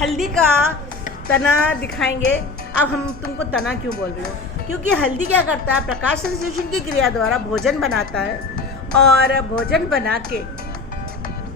हल्दी का तना दिखाएंगे। अब हम तुमको तना क्यों बोल रहे हो, क्योंकि हल्दी क्या करता है, प्रकाश संश्लेषण की क्रिया द्वारा भोजन बनाता है और भोजन बना के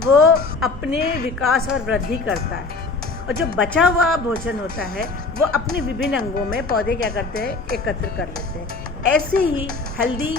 वो अपने विकास और वृद्धि करता है, और जो बचा हुआ भोजन होता है वो अपने विभिन्न अंगों में पौधे क्या करते हैं, एकत्र कर लेते हैं। ऐसे ही हल्दी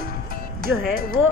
जो है वो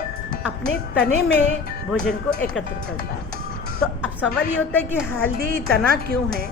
अपने तने में भोजन को एकत्र करता है। तो अब सवाल ये होता है कि हल्दी तना क्यों है,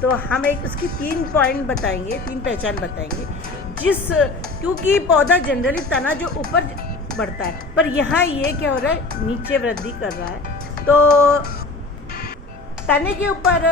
तो हम एक उसकी 3 पॉइंट बताएंगे, 3 पहचान बताएंगे। क्योंकि पौधा जनरली तना जो ऊपर बढ़ता है, पर यहाँ ये क्या हो रहा है, नीचे वृद्धि कर रहा है। तो तने के ऊपर,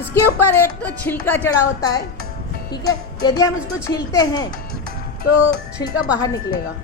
इसके ऊपर एक तो छिलका चढ़ा होता है, ठीक है। यदि हम इसको छीलते हैं तो छिलका बाहर निकलेगा।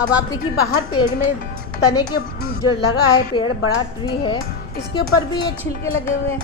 अब आप देखिए बाहर पेड़ में तने के जो लगा है, पेड़ बड़ा ट्री है, इसके ऊपर भी एक छिलके लगे हुए हैं,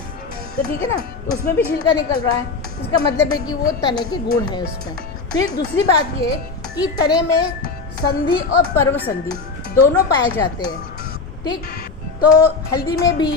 तो ठीक है ना, उसमें भी छिलका निकल रहा है। इसका मतलब है कि वो तने के गुण है उसमें। फिर दूसरी बात ये कि तने में संधि और पर्व संधि दोनों पाए जाते हैं, ठीक। तो हल्दी में भी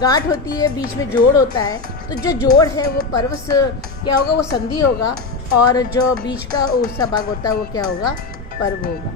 गांठ होती है, बीच में जोड़ होता है, तो जो जोड़ है वो पर्व क्या होगा, वो संधि होगा, और जो बीच का ऊर्सा भाग होता है वो क्या होगा, पर्व होगा।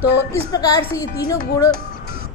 तो इस प्रकार से ये तीनों गुण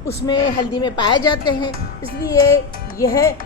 उसमें हल्दी में पाए जाते हैं, इसलिए यह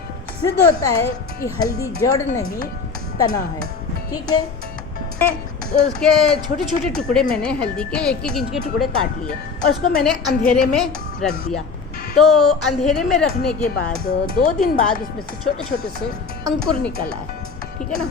सिद्ध होता है कि हल्दी जड़ नहीं तना है, ठीक है। उसके छोटे छोटे टुकड़े मैंने हल्दी के 1-1 इंच के टुकड़े काट लिए और उसको मैंने अंधेरे में रख दिया। तो अंधेरे में रखने के बाद 2 दिन बाद उसमें से छोटे छोटे से अंकुर निकल आए, ठीक है ना।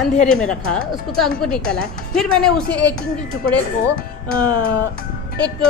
अंधेरे में रखा उसको तो अंकुर निकल आए। फिर मैंने उसे 1 इंच के टुकड़े को एक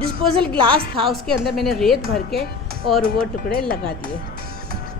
डिस्पोजल ग्लास था, उसके अंदर मैंने रेत भर के और वो टुकड़े लगा दिए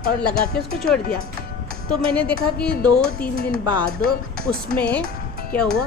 और लगा के उसको छोड़ दिया। तो मैंने देखा कि 2-3 दिन बाद उसमें क्या हुआ,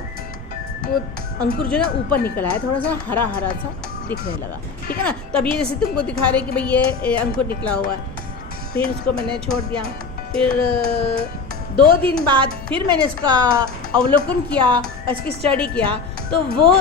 वो अंकुर जो है ऊपर निकल आया, थोड़ा सा हरा हरा सा दिखने लगा, ठीक है ना। तब ये जैसे तुमको दिखा रहे कि भाई ये अंकुर निकला हुआ है। फिर उसको मैंने छोड़ दिया। फिर 2 दिन बाद फिर मैंने इसका अवलोकन किया, इसकी स्टडी किया, तो वो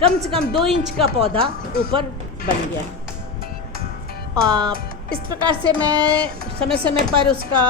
कम से कम 2 इंच का पौधा ऊपर बन गया। इस प्रकार से मैं समय समय पर उसका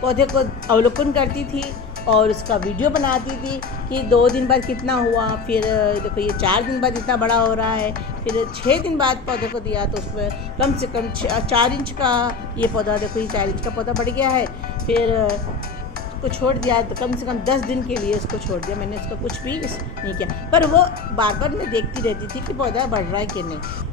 पौधे को अवलोकन करती थी और उसका वीडियो बनाती थी कि 2 दिन बाद कितना हुआ। फिर देखो ये 4 दिन बाद इतना बड़ा हो रहा है। फिर 6 दिन बाद पौधे को दिया तो उसमें कम से कम 4 इंच का ये पौधा, देखो ये 4 इंच का पौधा बढ़ गया है। फिर उसको छोड़ दिया तो कम से कम 10 दिन के लिए उसको छोड़ दिया, मैंने उसको कुछ भी नहीं किया, पर वो बार बार मैं देखती रहती थी कि पौधा बढ़ रहा है कि नहीं।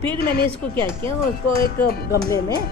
फिर मैंने इसको क्या किया, उसको एक गमले में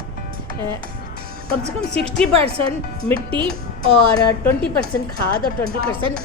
कम से कम 60% मिट्टी और 20% खाद और 20%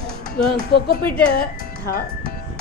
कोकोपीट था।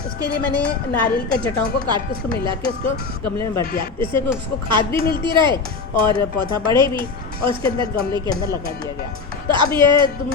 उसके लिए मैंने नारियल का जटाओं को काट के उसको मिला के उसको गमले में भर दिया, जिससे कि उसको खाद भी मिलती रहे और पौधा बढ़े भी, और उसके अंदर गमले के अंदर लगा दिया गया। तो अब ये तुम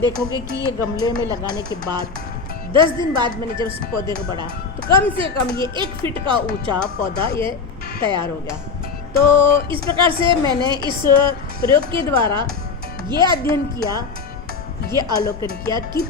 देखोगे कि ये गमले में लगाने के बाद 10 दिन बाद मैंने जब उस पौधे को बढ़ा तो कम से कम ये 1 फीट का ऊंचा पौधा ये तैयार हो गया। तो इस प्रकार से मैंने इस प्रयोग के द्वारा ये अध्ययन किया, ये अवलोकन किया कि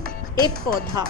एक पौधा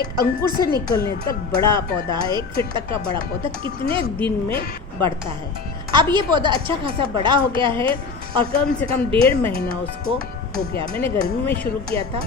एक अंकुर से निकलने तक बड़ा पौधा, 1 फीट तक का बड़ा पौधा कितने दिन में बढ़ता है। अब ये पौधा अच्छा खासा बड़ा हो गया है और कम से कम 1.5 महीना उसको हो गया। मैंने गर्मी में शुरू किया था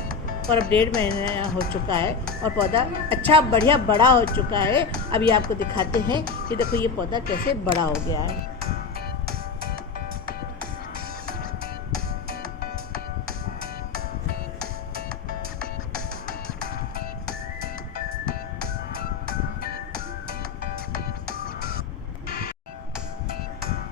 और अब 1.5 महीना हो चुका है और पौधा अच्छा बढ़िया बड़ा हो चुका है। अभी आपको दिखाते हैं कि देखो ये पौधा कैसे बड़ा हो गया है।